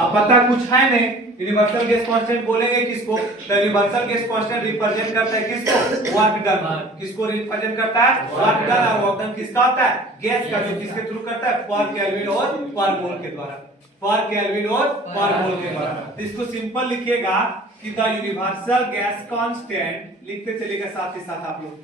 अब पता कुछ है नहीं, यूनिवर्सल गैस कांस्टेंट बोलेंगे किसको? तो यूनिवर्सल गैस कांस्टेंट रिप्रेजेंट करता है किसको? Work done. किसको रिप्रेजेंट करता है? Work done. और वर्क डन किसका होता है? गैस का, जो किसके थ्रू करता है? पर केल्विन और पर मोल के द्वारा, पर केल्विन और पर मोल के द्वारा। तो इसको सिंपल लिखिएगा कि द यूनिवर्सल गैस कांस्टेंट, लिखते चलिएगा साथ ही साथ आप लोग,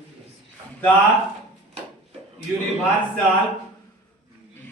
the universal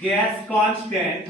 gas constant,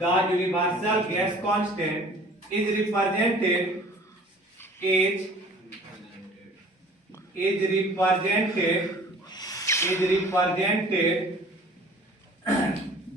the universal gas constant is represented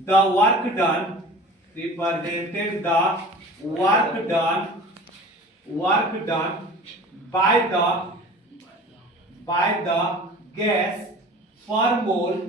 the work done, represented the work done by the gas per mole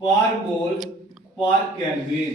per Kelvin,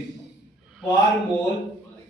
पर मोल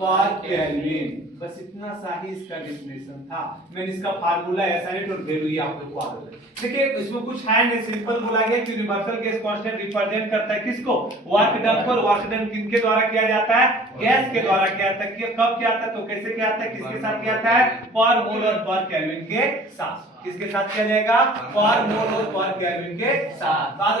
पर केल्विन। बस इतना सा ही इसका डेफिनेशन था। मैंने इसका फार्मूला एसआई और वैल्यू ही आप लोग को आ गया। देखिए इसमें कुछ है नहीं, सिंपल बोला गया कि यूनिवर्सल गैस कांस्टेंट रिप्रेजेंट करता है किसको? वर्क डन पर। वर्क डन किनके द्वारा किया जाता है? गैस के द्वारा किया जाता है। कब किया जाता है तो कैसे किया जाता है, किसके साथ किया जाता है? पर मोल और पर केल्विन के साथ। किसके साथ किया जाएगा? पर मोल और पर केल्विन के साथ। याद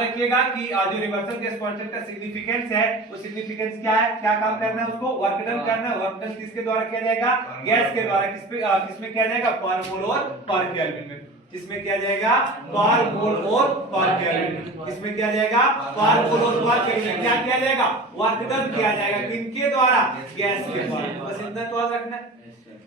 रखिएगा कि जो यूनिवर्सल गैस कांस्टेंट का सिग्निफिकेंस है, वो सिग्निफिकेंस क्या है? क्या काम करना है उसको? वर्क डन करना है। वर्क डन किसके द्वारा किया जाएगा? गैस के द्वारा। किसमें किया जाएगा? पर मोल और पर केल्विन में। किसमें किया जाएगा? पर मोल और पर केल्विन। किसमें किया जाएगा? पर मोल और पर केल्विन। क्या किया जाएगा? वर्क डन किया जाएगा। किनके द्वारा? गैस के द्वारा। बस इतना तो याद रखना है।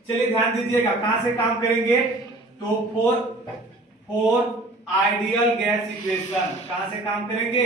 चलिए ध्यान दीजिएगा, कहां से काम करेंगे? तो फोर आइडियल गैस इक्वेशन, कहां से काम करेंगे?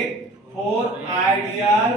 फोर आइडियल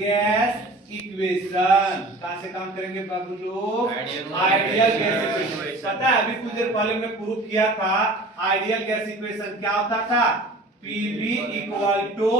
गैस इक्वेशन, कहां से काम करेंगे बाबू लोग? Ideal gas equation. पता है अभी कुछ देर पहले मैं प्रूव किया था, आइडियल गैस इक्वेशन क्या होता था? PV equal to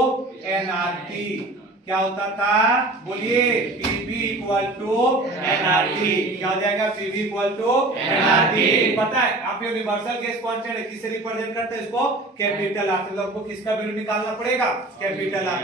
NRT. क्या होता था? बोलिए। PV equal to NRT. क्या हो जाएगा? PV equal to NRT. पता है आप यूनिवर्सल गैस कांस्टेंट किससे रिप्रेजेंट करते हैं? इसको कैपिटल आर। मतलब आपको किसका वैल्यू निकालना पड़ेगा? Capital R.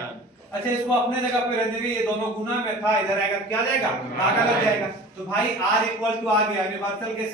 अच्छा इसको अपने जगह पे रख देंगे, ये दोनों गुना में था, इधर आएगा क्या जाएगा? भागा लग जाएगा। तो भाई आर इक्वल टू आ गया universal gas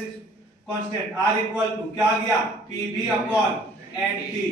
constant, R equal to क्या आ गया? PV upon NT.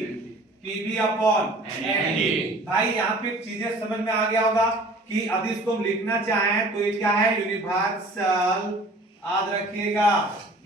PV upon NT. भाई यहाँ पे चीजें समझ में आ गया होगा कि अभी इसको हम लिखना चाहें तो ये क्या है? यूनिवर्सल, याद रखिएगा,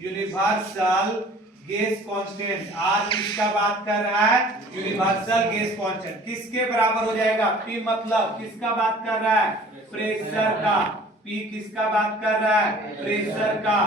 यूनिवर्सल गैस कांस्टेंट। आर किसका बात कर रहा है? Universal gas constant. किसके बराबर हो जाएगा? पी मतलब किसका बात कर रहा है? प्रेशर का। पी किसका बात कर रहा है? प्रेशर का।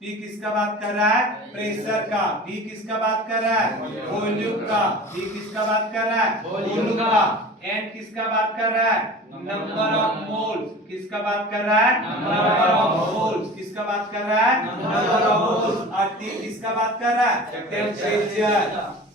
पी किसका बात कर रहा है? प्रेशर का। वी किसका बात कर रहा है? वॉल्यूम का। वी किसका बात कर रहा है? वॉल्यूम का। एन किसका बात कर रहा है? Number of moles. किसका बात कर रहा है? Number of moles. किसका बात कर रहा है? Number of moles. और टी किसका बात कर रहा है? टेम्परेचर।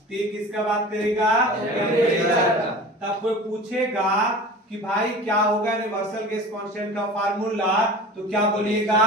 टी किसका बात करेगा? टेम्परेचर। तब कोई पूछेगा कि भाई क्या होगा यूनिवर्सल गैस कांस्टेंट का फार्मूला, तो क्या बोलिएगा?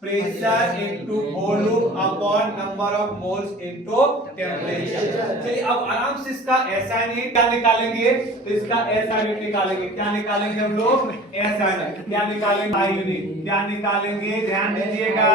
Pressure into volume upon number of moles into temperature. चलिए अब आराम से इसका एसआई यूनिट क्या निकालेंगे? तो इसका एसआई यूनिट निकालेंगे। क्या निकालेंगे हम लोग? SI unit. क्या निकालेंगे? I unit. क्या निकालेंगे? ध्यान दीजिएगा,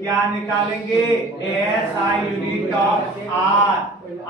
क्या निकालेंगे? SI unit of R.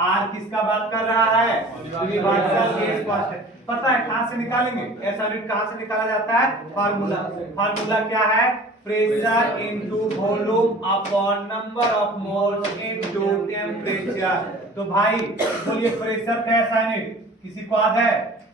R किसका बात कर रहा है? Universal gas constant. पता है कहां से निकालेंगे? एसआई यूनिट कहां से निकाला जाता है? फार्मूला। फार्मूला क्या है? Pressure into volume upon number of moles into temperature. तो भाई बोलिए प्रेशर का एसआई यूनिट किसी को याद है?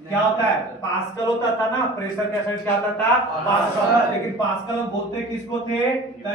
क्या होता है? पास्कल होता था ना। प्रेशर का एसआई यूनिट क्या होता था? पास्कल। लेकिन पास्कल हम बोलते किसको थे?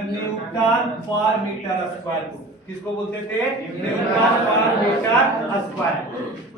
न्यूटन पर मीटर स्क्वायर को। किसको बोलते थे? न्यूटन पर मीटर स्क्वायर।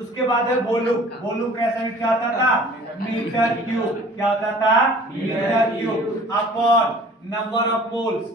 उसके बाद है वॉल्यूम। वॉल्यूम का एसआई यूनिट क्या होता था? Metre cube. क्या होता था? Metre cube. Upon number of moles.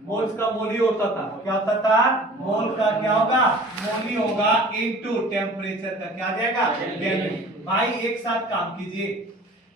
Moles का मोल ही होता था। क्या होता था? मोल का क्या होगा? मोल ही होगा इनटू टेम्परेचर का क्या आ जाएगा? केल्विन। भाई एक साथ काम कीजिए,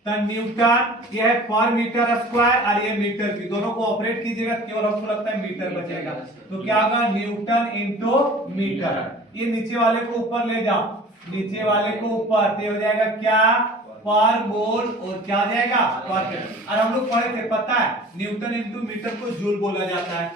तो न्यूटन ये है पर मीटर स्क्वायर और ये मीटर की, दोनों को ऑपरेट कीजिएगा, केवल हमको लगता है मीटर बचेगा। तो क्या होगा? Newton into metre. ये नीचे वाले को ऊपर ले जाओ, नीचे वाले को ऊपर, तो हो जाएगा क्या? पर मोल और क्या आ जाएगा पर केल्विन। और हम लोग पढ़े थे पता है न्यूटन इंटू मीटर को जूल बोला जाता है।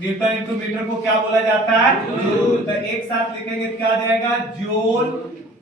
न्यूटन इंटू मीटर को क्या बोला जाता है जूल। तो एक साथ लिखेंगे क्या आ जाएगा जूल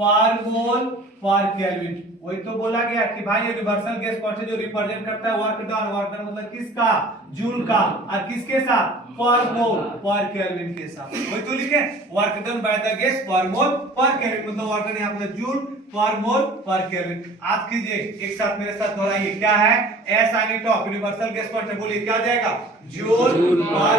पर मोल पर केल्विन। वही तो बोला गया कि भाई यूनिवर्सल गैस कांस्टेंट जो रिप्रेजेंट करता है वर्क डन मतलब किसका जूल का और किसके साथ पर मोल पर केल्विन के साथ। वही तो लिखे work done by the gas पर मोल पर केल्विन मतलब वर्क डन यहां पे जूल पर मोल पर केल्विन। आज कीजिए एक साथ मेरे साथ दोहराइए क्या है S I top universal gas constant बोलिए क्या जाएगा जूल पर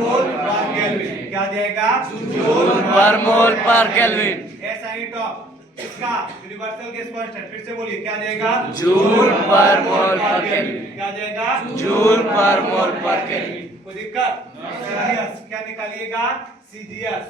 मोल पर केल्विन। क्या जाएगा जूल पर मोल पर केल्विन। एस आई टॉप इसका यूनिवर्सल गैस कांस्टेंट फिर से बोलिए क्या जाएगा जूल पर मोल पर केल्विन। क्या जाएगा जूल पर मोल पर केल्विन। कोई दिक्कत सीजीएस क्या निकालिएगा सीजीएस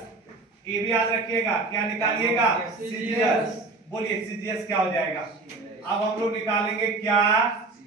ये भी याद रखिएगा क्या निकालिएगा सीजीएस। बोलिए सीजीएस क्या हो जाएगा। अब हम लोग निकालेंगे क्या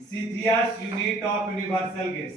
CGS unit of universal gas.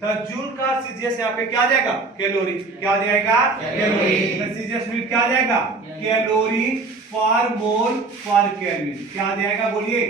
तो जूल का सीजीएस यहाँ पे क्या आ जाएगा कैलोरी। क्या आ जाएगा कैलोरी। तो सीजीएस यूनिट क्या आ जाएगा कैलोरी पर मोल पर केल्विन। क्या आ जाएगा बोलिए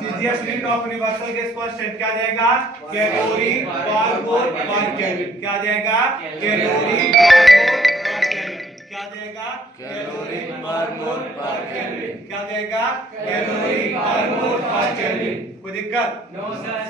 CGS unit of universal gas constant क्या आ जाएगा कैलोरी पर मोल पर केल्विन। क्या आ जाएगा कैलोरी पर मोल पर केल्विन। क्या आ जाएगा कैलोरी पर मोल पर केल्विन। क्या आ जाएगा कैलोरी पर मोल पर केल्विन। कोई दिक्कत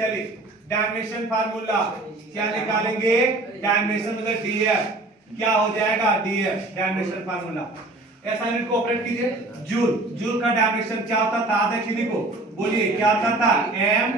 चलिए डायमेंशन फार्मूला क्या निकालेंगे डायमेंशन मतलब डीएफ क्या हो जाएगा डीएफ डायमेंशन फार्मूला। ऐसा यूनिट को ऑपरेट कीजिए जूल। जूल का डायमेंशन क्या होता था आधा किलो को बोलिए क्या होता था m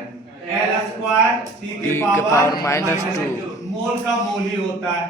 l स्क्वायर t के पावर -2। मोल का मोल ही होता है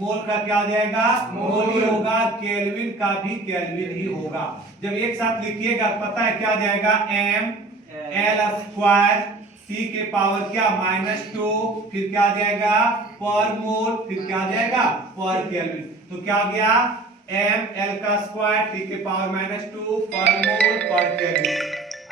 मोल का क्या हो जाएगा मोल ही होगा केल्विन का भी केल्विन ही होगा। जब एक साथ लिखिएगा पता है क्या आ जाएगा m l स्क्वायर t के पावर क्या -2 फिर क्या आ जाएगा पर मोल फिर क्या आ जाएगा पर केल्विन। तो क्या आ गया m l का स्क्वायर t के पावर -2 पर मोल पर केल्विन।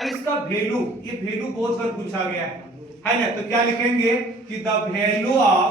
अब इसका वैल्यू ये वैल्यू बहुत बार पूछा गया है ना। तो क्या लिखेंगे कि द वैल्यू ऑफ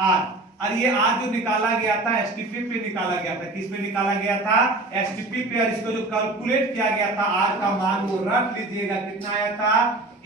r और ये r जो निकाला गया था एसटीपी पे निकाला गया था। किस पे निकाला गया था एसटीपी पे। और इसको जो कैलकुलेट किया गया था r का मान वो रख लीजिएगा कितना आया था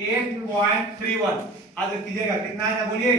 8.31। आगे कीजिएगा कितना आया बोलिए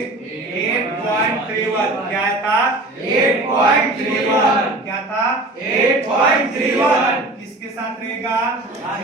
8.31। क्या आया था 8.31। क्या था 8.31। किसके साथ रहेगा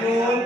जूल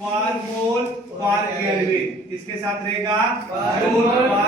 पर मोल पर केल्विन। किसके साथ रहेगा जूल पर मोल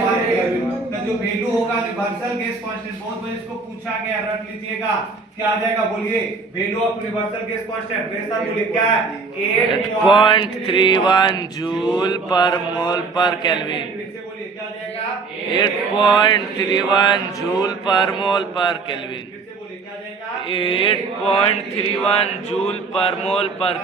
पर केल्विन। तो जो वैल्यू होगा यूनिवर्सल गैस कांस्टेंट बहुत बार इसको पूछा गया रख लीजिएगा क्या आ जाएगा बोलिए value of universal gas constant मेरे साथ बोलिए क्या है 8.31 जूल पर मोल पर केल्विन। फिर से बोलिए क्या आ जाएगा 8.31 जूल पर मोल पर केल्विन। फिर से बोलिए क्या आ जाएगा 8.31 जूल पर मोल पर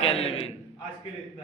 केल्विन। आज के लिए इतना